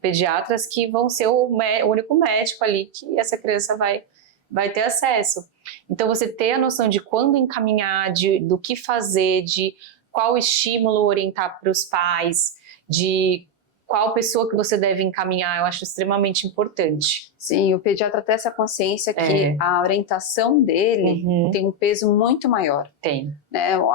pediatras que vão ser o único médico ali que essa criança vai ter acesso. Então, você ter a noção de quando encaminhar, do que fazer, de qual estímulo orientar para os pais, de qual pessoa que você deve encaminhar, eu acho extremamente importante. Sim, o pediatra tem essa consciência que a orientação dele tem um peso muito maior. Tem. Né?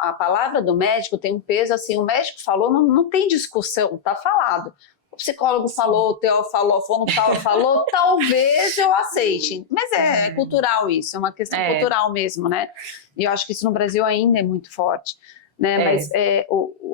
A palavra do médico tem um peso assim, o médico falou, não tem discussão, tá falado. O psicólogo falou, o teólogo falou, o fonoaudiólogo falou, talvez eu aceite. Mas é cultural isso, é uma questão cultural mesmo, né? E eu acho que isso no Brasil ainda é muito forte. Né? Mas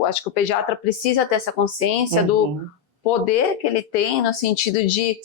acho que o pediatra precisa ter essa consciência do poder que ele tem no sentido de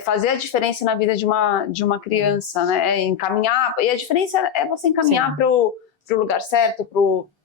fazer a diferença na vida de uma criança, né? Encaminhar, e a diferença é você encaminhar para o lugar certo,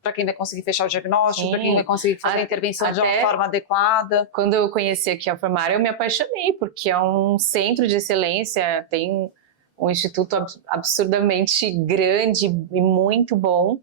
para quem vai conseguir fechar o diagnóstico, para quem vai conseguir fazer a intervenção de uma forma adequada. Quando eu conheci aqui a Formar, eu me apaixonei, porque é um centro de excelência, tem um instituto absurdamente grande e muito bom.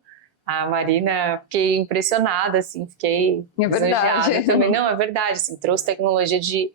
A Marina, fiquei impressionada, assim, fiquei lisonjeada também. Não, é verdade, assim, trouxe tecnologia de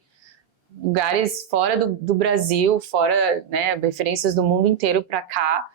lugares fora do Brasil, fora, né, referências do mundo inteiro para cá.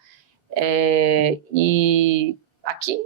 E aqui,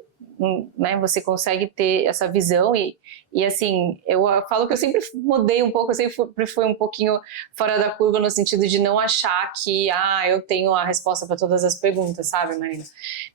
né, você consegue ter essa visão e assim, eu falo que eu sempre mudei um pouco, eu sempre fui um pouquinho fora da curva no sentido de não achar que eu tenho a resposta para todas as perguntas, sabe, Marina?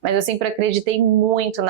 Mas eu sempre acreditei muito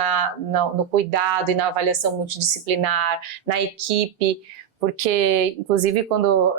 no cuidado e na avaliação multidisciplinar, na equipe, porque, inclusive, quando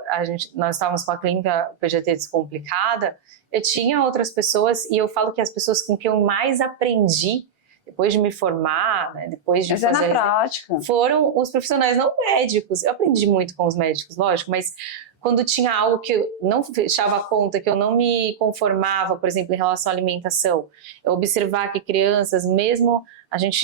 nós estávamos com a clínica PGT Descomplicada, eu tinha outras pessoas, e eu falo que as pessoas com quem eu mais aprendi depois de me formar, né, depois de fazer... na prática. Foram os profissionais não médicos. Eu aprendi muito com os médicos, lógico, mas quando tinha algo que eu não fechava a conta, que eu não me conformava, por exemplo, em relação à alimentação, eu observar que crianças, mesmo a gente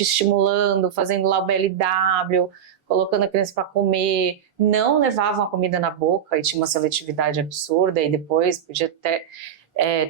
estimulando, fazendo lá o BLW, colocando a criança para comer, não levavam a comida na boca e tinha uma seletividade absurda e depois podia até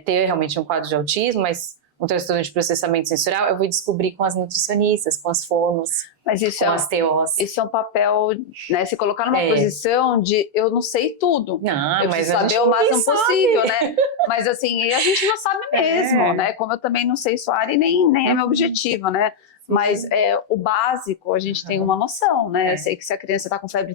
ter realmente um quadro de autismo, mas um transtorno de processamento sensorial, eu vou descobrir com as nutricionistas, com as fonos, com as TOs. Isso é um papel, né? Se colocar numa posição de eu não sei tudo. Não, eu preciso saber o máximo possível, né? Mas assim, a gente não sabe mesmo, né? Como eu também não sei sua área e nem é meu objetivo, né? Mas o básico, a gente tem uma noção, né? Eu sei que se a criança está com febre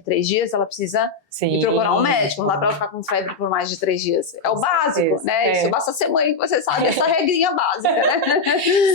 3 dias, ela precisa ir procurar um médico. Não dá para ela ficar com febre por mais de 3 dias. É o básico, né? Isso basta ser mãe que você sabe essa regrinha básica, né?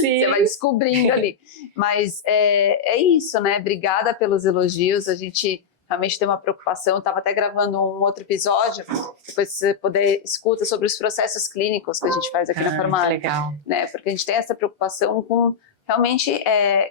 Você vai descobrindo ali. Mas é isso, né? Obrigada pelos elogios. A gente realmente tem uma preocupação. Eu estava até gravando um outro episódio, depois você poder escutar sobre os processos clínicos que a gente faz aqui na farmácia. Legal. Né? Porque a gente tem essa preocupação com realmente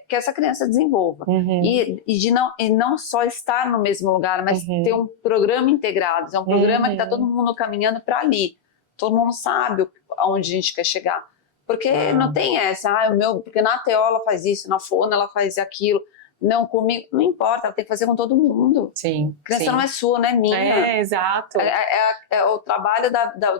que essa criança desenvolva. E não só estar no mesmo lugar, mas ter um programa integrado. É um programa que está todo mundo caminhando para ali. Todo mundo sabe aonde a gente quer chegar. Porque não tem essa, porque na TO ela faz isso, na fono ela faz aquilo. Não, comigo, não importa, ela tem que fazer com todo mundo. Sim. A criança não é sua, não é minha. Exato. É o trabalho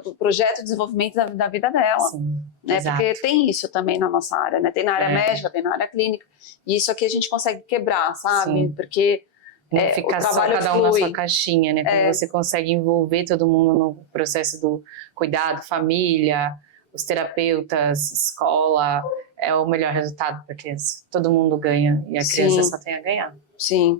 do projeto de desenvolvimento da vida dela. Sim, né? Porque tem isso também na nossa área, né? Tem na área médica, tem na área clínica. E isso aqui a gente consegue quebrar, sabe? Sim. Porque não fica só cada um na sua caixinha, né? Porque você consegue envolver todo mundo no processo do cuidado, família, os terapeutas, escola... É o melhor resultado para a criança. Todo mundo ganha e a criança só tem a ganhar. Sim,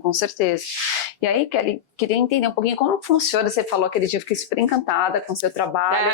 com certeza. E aí, Kelly, queria entender um pouquinho como funciona. Você falou aquele dia, eu fiquei super encantada com o seu trabalho,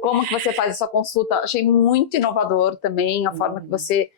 como que você faz a sua consulta. Achei muito inovador também a forma que você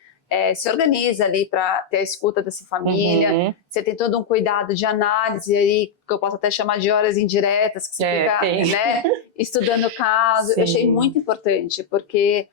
se organiza ali para ter a escuta dessa família. Você tem todo um cuidado de análise aí, que eu posso até chamar de horas indiretas, que você fica estudando o caso. Eu achei muito importante, porque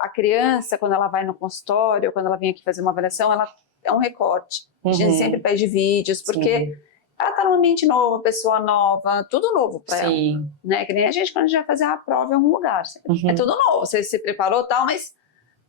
a criança, quando ela vai no consultório, quando ela vem aqui fazer uma avaliação, ela é um recorte. A gente sempre pede vídeos, porque ela está num ambiente novo, pessoa nova, tudo novo para ela. Né? Que nem a gente quando a gente vai fazer a prova em algum lugar. É tudo novo, você se preparou e tal, mas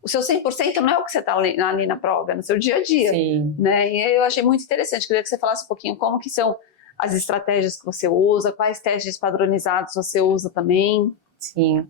o seu 100% não é o que você está ali na prova, é no seu dia a dia. Né? E eu achei muito interessante, queria que você falasse um pouquinho como que são as estratégias que você usa, quais testes padronizados você usa também. Sim.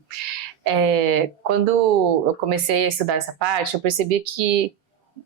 Quando eu comecei a estudar essa parte, eu percebi que,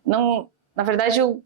na verdade, eu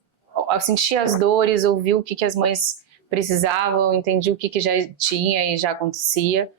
senti as dores, ouvi o que as mães precisavam, entendi o que já tinha e já acontecia.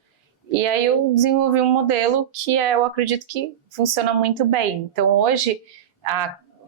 E aí eu desenvolvi um modelo que eu acredito que funciona muito bem. Então hoje,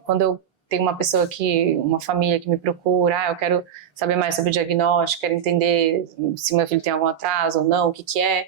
quando eu tenho uma família que me procura, eu quero saber mais sobre o diagnóstico, quero entender se meu filho tem algum atraso ou não, o que é.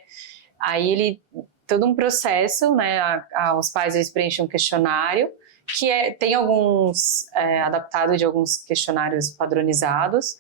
Aí todo um processo, né? Os pais eles preenchem um questionário, que tem alguns adaptado de alguns questionários padronizados,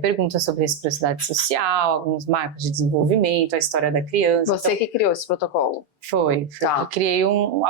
perguntas sobre reciprocidade social, alguns marcos de desenvolvimento, a história da criança. Você que criou esse protocolo? Foi. Eu criei um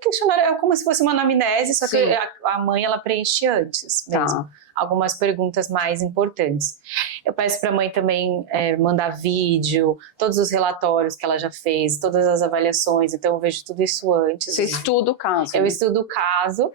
questionário, como se fosse uma anamnese, só que a mãe ela preenche antes mesmo. Algumas perguntas mais importantes. Eu peço para a mãe também mandar vídeo, todos os relatórios que ela já fez, todas as avaliações, então eu vejo tudo isso antes. Você estuda o caso? Eu estudo o caso.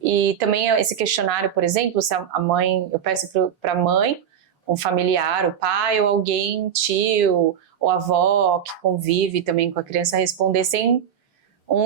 E também esse questionário, por exemplo, se a mãe, eu peço para a mãe, um familiar, o pai ou alguém, tio ou avó que convive também com a criança responder sem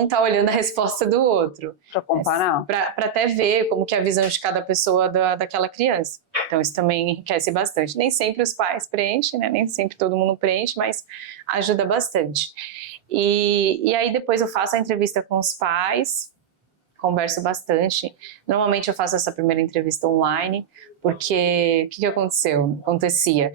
tá olhando a resposta do outro. Para comparar? Para até ver como que é a visão de cada pessoa daquela criança. Então isso também enriquece bastante. Nem sempre os pais preenchem, né? Nem sempre todo mundo preenche, mas ajuda bastante. E aí depois eu faço a entrevista com os pais, converso bastante. Normalmente eu faço essa primeira entrevista online, porque o que acontecia?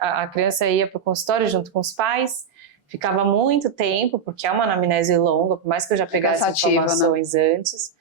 A criança ia para o consultório junto com os pais, ficava muito tempo, porque é uma anamnese longa, por mais que eu já pegasse informações antes.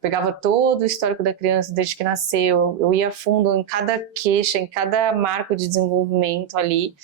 Pegava todo o histórico da criança desde que nasceu, eu ia a fundo em cada queixa, em cada marco de desenvolvimento ali.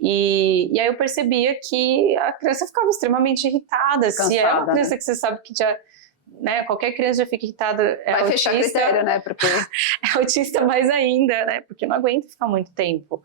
E aí eu percebia que a criança ficava extremamente irritada. Cansada, se é uma criança, né? Que você sabe que já, né, qualquer criança já fica irritada, vai fechar critério, né? Porque é autista mais ainda, né? Porque não aguenta ficar muito tempo.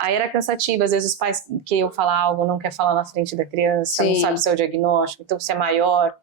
Aí era cansativo, às vezes os pais queriam falar algo, não quer falar na frente da criança, não sabe se é o diagnóstico, então se é maior,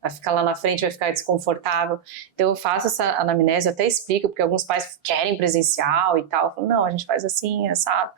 vai ficar lá na frente, vai ficar desconfortável. Então eu faço essa anamnese, eu até explico, porque alguns pais querem presencial e tal, eu falo, não, a gente faz assim, assado.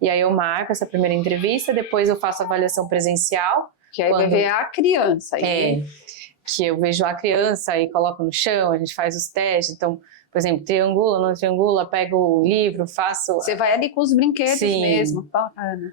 E aí eu marco essa primeira entrevista, depois eu faço a avaliação presencial. Que aí vai ver a criança. Que eu vejo a criança e coloco no chão, a gente faz os testes, então... Por exemplo, triangula, não triangula, pego o livro, faço... Você vai ali com os brinquedos mesmo. Bacana.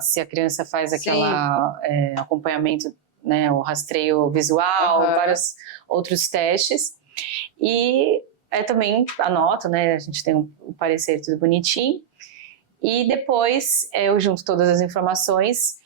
Se a criança faz aquela acompanhamento, né, o rastreio visual, vários outros testes. E também anoto, né, a gente tem um parecer tudo bonitinho. E depois eu junto todas as informações.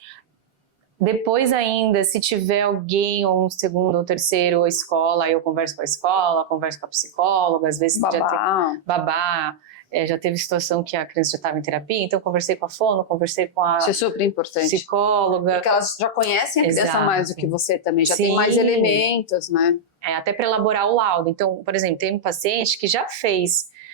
Depois ainda, se tiver alguém, ou um segundo ou terceiro, ou escola, aí eu converso com a escola, converso com a psicóloga, às vezes babá. Já teve situação que a criança já estava em terapia, então conversei com a fono, conversei com a Isso é super importante. Psicóloga. Porque elas já conhecem a criança mais do que você também, já tem mais elementos, né? Até para elaborar o laudo. Então, por exemplo, tem um paciente que já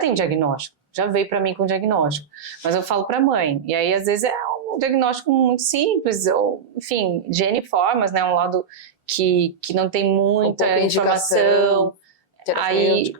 tem diagnóstico, já veio para mim com diagnóstico, mas eu falo para a mãe, e aí às vezes é um diagnóstico muito simples, ou enfim, de N formas, né? Um laudo que não tem muita informação. Aí,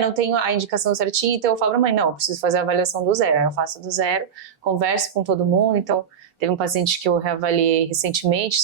não tenho a indicação certinha, então eu falo pra mãe, não, eu preciso fazer a avaliação do zero. Aí eu faço do zero, converso com todo mundo. Então, teve um paciente que eu reavaliei recentemente,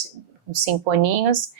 com 5 aninhos,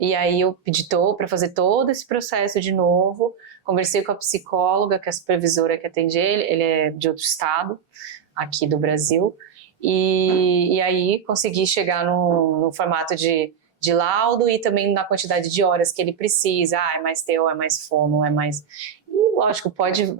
e aí eu pedi para fazer todo esse processo de novo. Conversei com a psicóloga, que é a supervisora que atende ele é de outro estado, aqui do Brasil, e aí consegui chegar no formato de laudo e também na quantidade de horas que ele precisa. É mais teo, é mais fono, é mais... E lógico, pode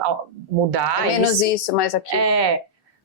mudar. É menos isso, mais aquilo.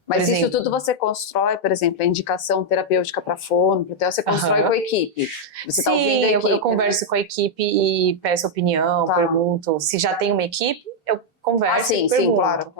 Mas exemplo, isso tudo você constrói, por exemplo, a indicação terapêutica para fono, para teo, você constrói com a equipe. Você tá ouvindo a equipe, eu converso com a equipe e peço opinião, pergunto. Se já tem uma equipe, eu conversa sim, e pergunto. sim, claro.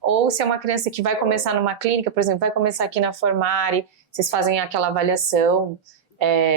Ou se é uma criança que vai começar numa clínica, por exemplo, vai começar aqui na Formare, vocês fazem aquela avaliação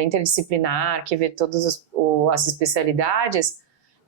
interdisciplinar, que vê todas as especialidades,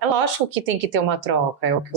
é lógico que tem que ter uma troca, é o que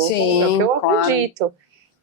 eu acredito.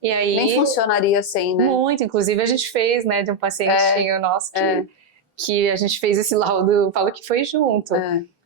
E aí, nem funcionaria sem, né? Muito, inclusive a gente fez, né, de um pacientinho nosso que a gente fez esse laudo, falo que foi junto.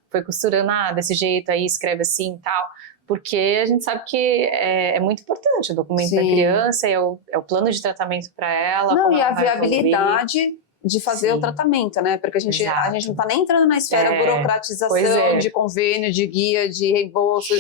Foi costurando, desse jeito, aí escreve assim e tal. Porque a gente sabe que é muito importante o documento da criança, é o plano de tratamento para ela. Não, e a viabilidade de fazer o tratamento, né? Porque a gente não está nem entrando na esfera burocratização, de convênio, de guia, de reembolso.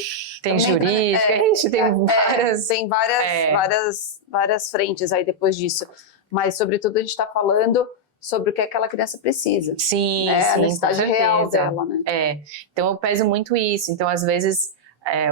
Tem jurídica, a gente tem várias... Tem várias frentes aí depois disso. Mas, sobretudo, a gente está falando sobre o que aquela criança precisa. Sim, a necessidade real dela, né? Então eu peso muito isso. Então, às vezes,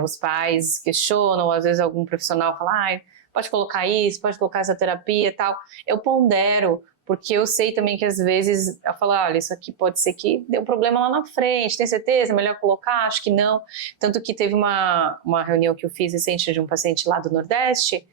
os pais questionam, às vezes algum profissional fala, pode colocar isso, pode colocar essa terapia e tal. Eu pondero, porque eu sei também que às vezes eu falo, olha, isso aqui pode ser que dê um problema lá na frente, tem certeza? É melhor colocar? Acho que não. Tanto que teve uma reunião que eu fiz recente de um paciente lá do Nordeste,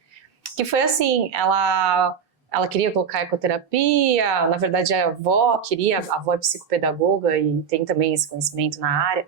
que foi assim, ela queria colocar ecoterapia, na verdade a avó queria, a avó é psicopedagoga e tem também esse conhecimento na área.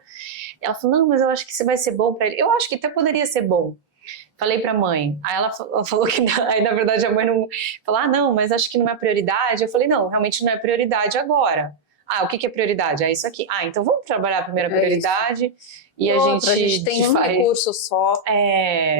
Ela falou, não, mas eu acho que isso vai ser bom para ele. Eu acho que até poderia ser bom. Falei pra mãe, aí ela falou que não, aí na verdade a mãe não, falou, não, mas acho que não é prioridade. Eu falei, não, realmente não é prioridade agora. O que é prioridade? Isso aqui. Então vamos trabalhar a primeira prioridade e a gente tem um recurso só,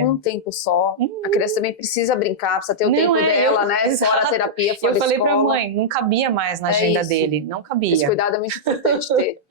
um tempo só. A criança também precisa brincar, precisa ter o tempo dela, né? Fora a terapia, fora a escola. Eu falei pra mãe, não cabia mais na agenda dele, não cabia. Esse cuidado é muito importante ter.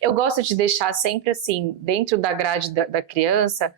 Eu gosto de deixar sempre assim, dentro da grade da criança,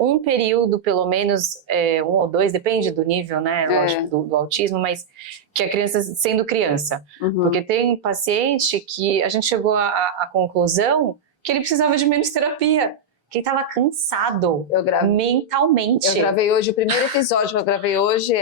um período, pelo menos, 1 ou 2, depende do nível, né, lógico, do autismo, mas que a criança, sendo criança. Porque tem paciente que a gente chegou à conclusão que ele precisava de menos terapia, que ele estava cansado mentalmente. Eu gravei hoje, o primeiro episódio que eu gravei hoje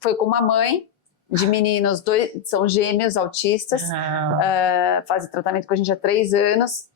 foi com uma mãe de meninos, 2 são gêmeos autistas, fazem tratamento com a gente há 3 anos,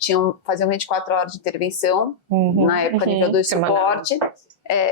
faziam 24 horas de intervenção, na época nível 2 suporte,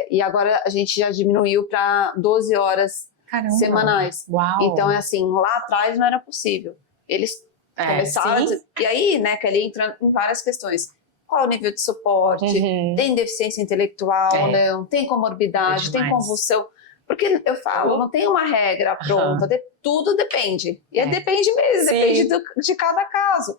e agora a gente já diminuiu para 12 horas semanais. Uau. Então é assim, lá atrás não era possível. Eles começaram, e aí, né, que ele entra em várias questões. Qual o nível de suporte? Tem deficiência intelectual, não? Tem comorbidade, tem convulsão? Porque eu falo, não tem uma regra pronta, tudo depende. E depende mesmo, depende de cada caso.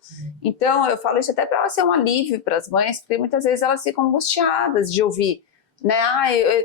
Então, eu falo isso até para ser um alívio para as mães, porque muitas vezes elas ficam angustiadas de ouvir, né?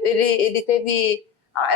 Ele teve...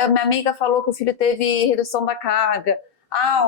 minha amiga falou que o filho teve redução da carga.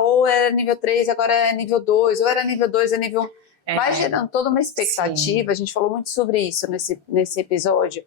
Ou era nível 3, agora é nível 2, ou era nível 2, é nível 1. Vai gerando toda uma expectativa, a gente falou muito sobre isso nesse episódio,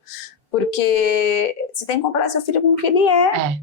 porque você tem que comparar seu filho com o que ele é.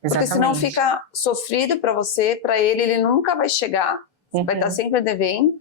Porque senão fica sofrido para você, para ele nunca vai chegar, você vai estar sempre devendo,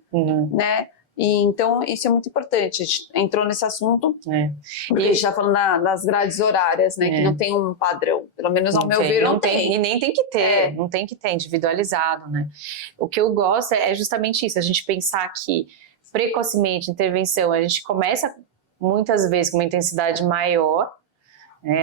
né? E então isso é muito importante. A gente entrou nesse assunto e a gente está falando das grades horárias, né? Que não tem um padrão, pelo menos ao meu ver não tem. E nem tem que ter, não tem que ter individualizado, né? O que eu gosto é justamente isso, a gente pensar que precocemente, intervenção, a gente começa muitas vezes com uma intensidade maior,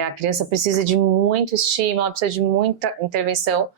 a criança precisa de muito estímulo, ela precisa de muita intervenção,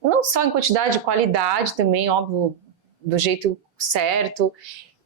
não só em quantidade, qualidade também, óbvio, do jeito certo,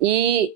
e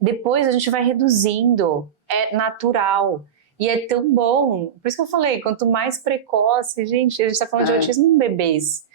depois a gente vai reduzindo, é natural, e é tão bom, por isso que eu falei, quanto mais precoce, gente, a gente está falando de autismo em bebês,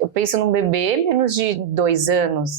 eu penso num bebê menos de 2 anos,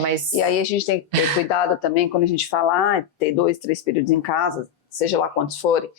mas... E aí a gente tem que ter cuidado também quando a gente fala ter 2, 3 períodos em casa, seja lá quantos forem.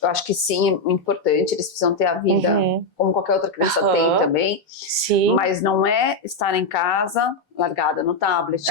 Eu acho que sim, é importante, eles precisam ter a vida como qualquer outra criança tem também. Sim. Mas não é estar em casa largada no tablet.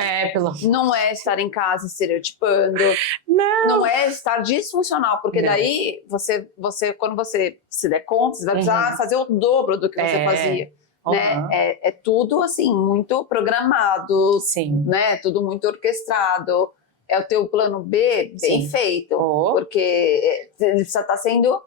Não é estar em casa estereotipando. Não é estar disfuncional, porque daí você, quando você se der conta, você vai precisar fazer o dobro do que você fazia. Né? É tudo assim, muito programado, né? Tudo muito orquestrado. É o teu plano B bem feito, porque ele precisa estar sendo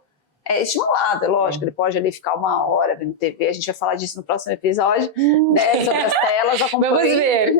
é estimulado, é lógico, ele pode ali ficar 1 hora vendo TV, a gente vai falar disso no próximo episódio, né, sobre as telas. Vamos ver.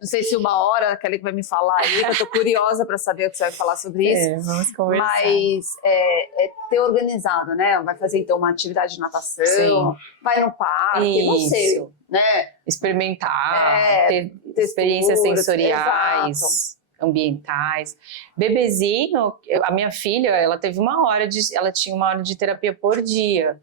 Não sei se 1 hora, a Kelly vai me falar aí, eu tô curiosa para saber o que você vai falar sobre isso. Vamos conversar. Mas é ter organizado, né, vai fazer então uma atividade de natação, Sim. vai no parque, não sei, né. Experimentar, ter experiências sensoriais. Exato. Ambientais. Bebezinho, a minha filha, ela tinha 1 hora de terapia por dia,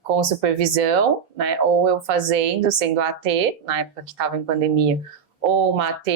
com supervisão, né? Ou eu fazendo, sendo AT, na época que estava em pandemia, ou uma AT,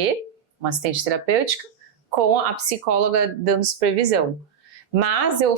uma assistente terapêutica, com a psicóloga dando supervisão. Mas eu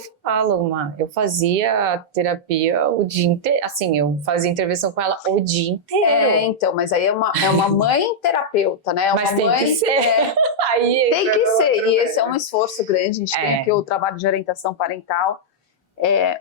fazia terapia o dia inteiro, assim, eu fazia intervenção com ela o dia inteiro. Então, mas aí é uma mãe terapeuta, né? Mas tem que ser. Aí, tem que ser, e esse é um esforço grande, a gente tem aqui o trabalho de orientação parental,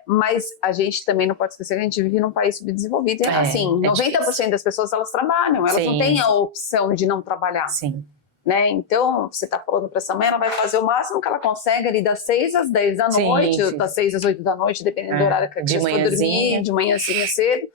mas a gente também não pode esquecer que a gente vive num país subdesenvolvido, e assim, 90% das pessoas, elas trabalham, elas não têm a opção de não trabalhar. Sim. Né? Então, você está falando para essa mãe, ela vai fazer o máximo que ela consegue ali das 6 às 10 da noite, ou das 6 às 8 da noite, dependendo do horário que a gente for dormir, de manhãzinha cedo.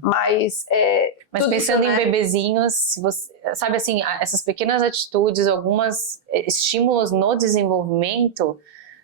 Mas pensando isso, em bebezinhos, se você, sabe assim, essas pequenas atitudes, alguns estímulos no desenvolvimento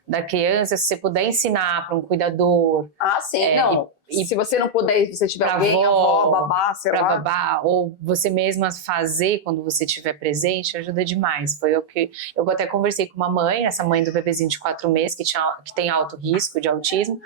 da criança, se você puder ensinar para um cuidador. Sim, não. E se você não puder, se você tiver alguém, avó, babá, sei lá. Babá, ou você mesma fazer quando você estiver presente, ajuda demais. Foi o que eu até conversei com uma mãe, essa mãe do bebezinho de 4 meses, que tem alto risco de autismo.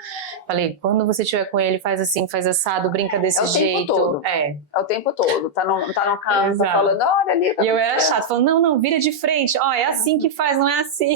Falei, quando você estiver com ele, faz assim, faz assado, brinca desse jeito. Todo. É o tempo todo. Tá no carro, tá falando, olha ali. E eu era chata, falando, não, vira de frente. É assim que faz, não é assim.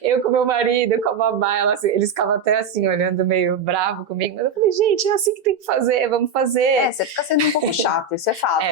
Eu com meu marido, com a babá, eles ficavam até assim, olhando meio bravo comigo. Mas eu falei, gente, é assim que tem que fazer, vamos fazer. Você fica sendo um pouco chato, isso é fato.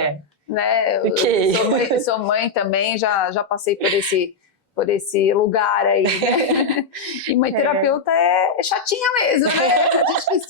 Né? Eu sou mãe também, já passei por esse lugar aí. Né? E mãe terapeuta é chatinha mesmo, né?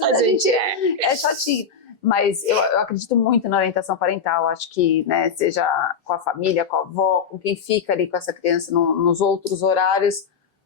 A gente é chatinha. Mas eu acredito muito na orientação parental, acho que, né, seja com a família, com a avó, com quem fica ali com essa criança nos outros horários,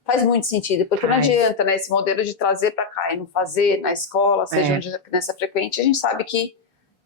faz muito sentido, porque não adianta, né, esse modelo de trazer para cá e não fazer na escola, seja onde a criança frequente, a gente sabe que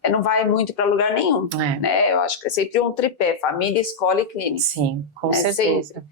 não vai muito para lugar nenhum, né? Eu acho que é sempre um tripé, família, escola e clínica. Sim, com certeza. Sempre.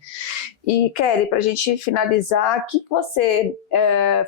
E, Kelly, para a gente finalizar, o que você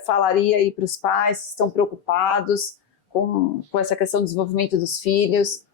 falaria aí para os pais que estão preocupados com essa questão do desenvolvimento dos filhos?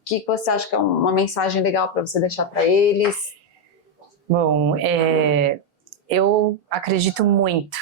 O que você acha que é uma mensagem legal para você deixar para eles? Bom, eu acredito muito,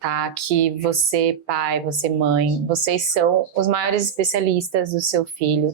tá? Que você, pai, você, mãe, vocês são os maiores especialistas do seu filho.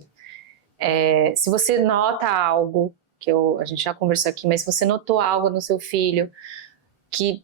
Se você nota algo, a gente já conversou aqui, mas se você notou algo no seu filho que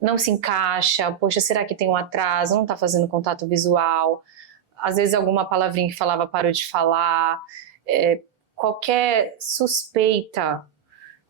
não se encaixa, poxa, será que tem um atraso, não tá fazendo contato visual, às vezes alguma palavrinha que falava parou de falar, qualquer suspeita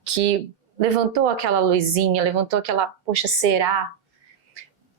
que levantou aquela luzinha, levantou aquela, poxa, será?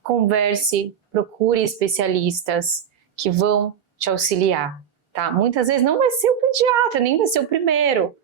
Converse, procure especialistas que vão te auxiliar, tá? Muitas vezes não vai ser o pediatra, nem vai ser o primeiro.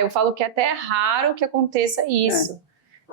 Eu falo que até é raro que aconteça isso,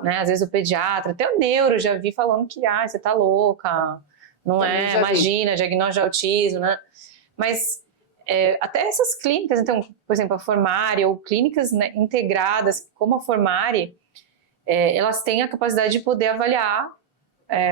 né? Às vezes o pediatra, até o neuro, já vi falando que, você tá louca, não imagina, diagnóstico de autismo, né? Mas até essas clínicas, então, por exemplo, a Formare ou clínicas, né, integradas, como a Formare, elas têm a capacidade de poder avaliar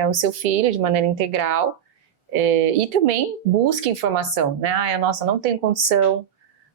o seu filho de maneira integral e também busque informação, né? Nossa, não tem condição,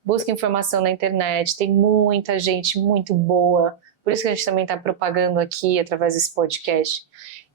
busque informação na internet, tem muita gente muito boa, por isso que a gente também está propagando aqui através desse podcast.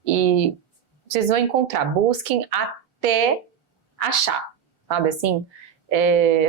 E vocês vão encontrar, busquem até achar, sabe assim?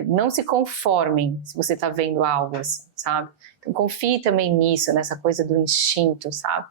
Não se conformem se você está vendo algo assim, sabe? Então confie também nisso, nessa coisa do instinto, sabe?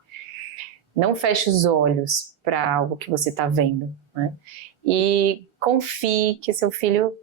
Não feche os olhos para algo que você está vendo, né? E confie que seu filho,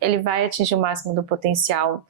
ele vai atingir o máximo do potencial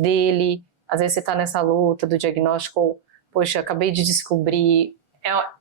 dele. Às vezes você está nessa luta do diagnóstico, ou, poxa, acabei de descobrir.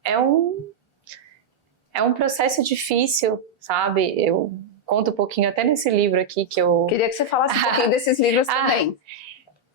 É um processo difícil, sabe? Eu conto um pouquinho até nesse livro aqui que eu... Queria que você falasse um pouquinho desses livros também.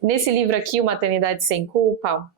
Nesse livro aqui, O Maternidade Sem Culpa,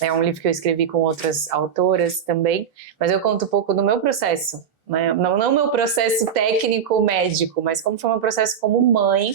é um livro que eu escrevi com outras autoras também, mas eu conto um pouco do meu processo, né? Não o meu processo técnico médico, mas como foi meu processo como mãe,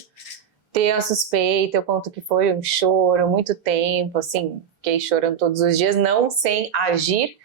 ter a suspeita, eu conto que foi um choro, muito tempo, assim, fiquei chorando todos os dias, não sem agir,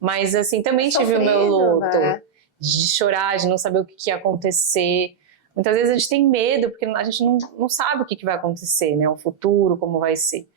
mas assim, também tive o meu luto, né? De chorar, de não saber o que ia acontecer. Muitas vezes a gente tem medo, porque a gente não sabe o que vai acontecer, né? O futuro, como vai ser.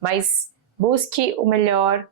Mas busque o melhor,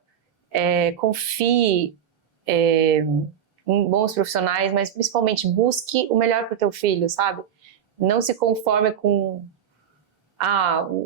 confie em bons profissionais, mas principalmente busque o melhor para o teu filho, sabe? Não se conforme com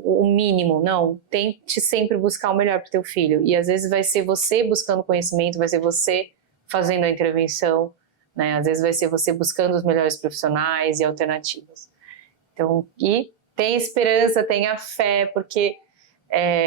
o mínimo, não. Tente sempre buscar o melhor para o teu filho. E às vezes vai ser você buscando conhecimento, vai ser você fazendo a intervenção, né? Às vezes vai ser você buscando os melhores profissionais e alternativas. Então, e tenha esperança, tenha fé, porque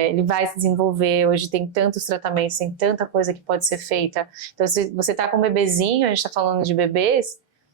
ele vai se desenvolver. Hoje tem tantos tratamentos, tem tanta coisa que pode ser feita. Então, se você está com um bebezinho, a gente está falando de bebês,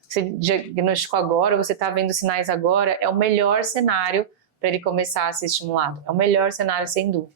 você diagnosticou agora, você está vendo sinais agora, é o melhor cenário para ele começar a ser estimulado. É o melhor cenário, sem dúvida.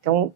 Então,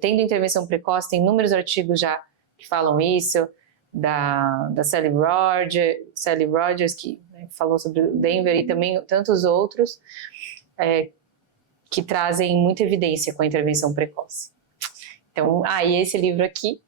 tendo intervenção precoce, tem inúmeros artigos já que falam isso, da Sally Rogers, que falou sobre o Denver, e também tantos outros, que trazem muita evidência com a intervenção precoce. Então, e esse livro aqui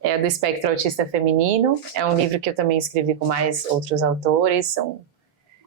é do Espectro Autista Feminino, é um livro que eu também escrevi com mais outros autores,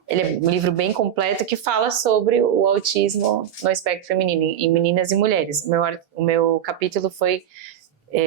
ele é um livro bem completo que fala sobre o autismo no espectro feminino, em meninas e mulheres. O meu capítulo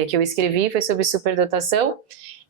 que eu escrevi foi sobre superdotação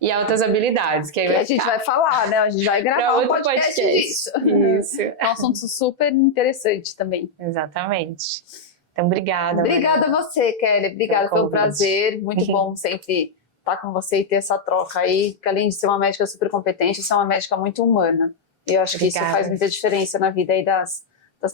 e altas habilidades. Que a gente vai falar, né? A gente vai gravar um podcast disso. Isso. É um assunto super interessante também. Exatamente. Então, obrigada. Obrigada a você, Kelly. Obrigada, foi um prazer. Muito bom sempre estar com você e ter essa troca aí, que além de ser uma médica super competente, você é uma médica muito humana. E eu acho que isso faz muita diferença na vida aí das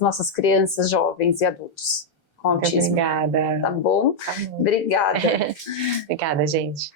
nossas crianças, jovens e adultos com autismo. Obrigada. Tá bom? Tá bom. Obrigada. Obrigada, gente.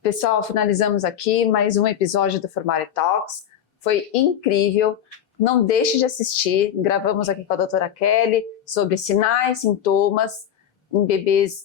Pessoal, finalizamos aqui mais um episódio do Formare Talks. Foi incrível. Não deixe de assistir. Gravamos aqui com a doutora Kelly sobre sinais, sintomas em bebês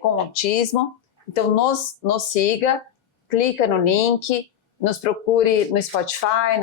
com autismo. Então, nos siga, clica no link, nos procure no Spotify,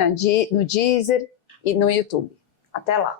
no Deezer e no YouTube. Até lá!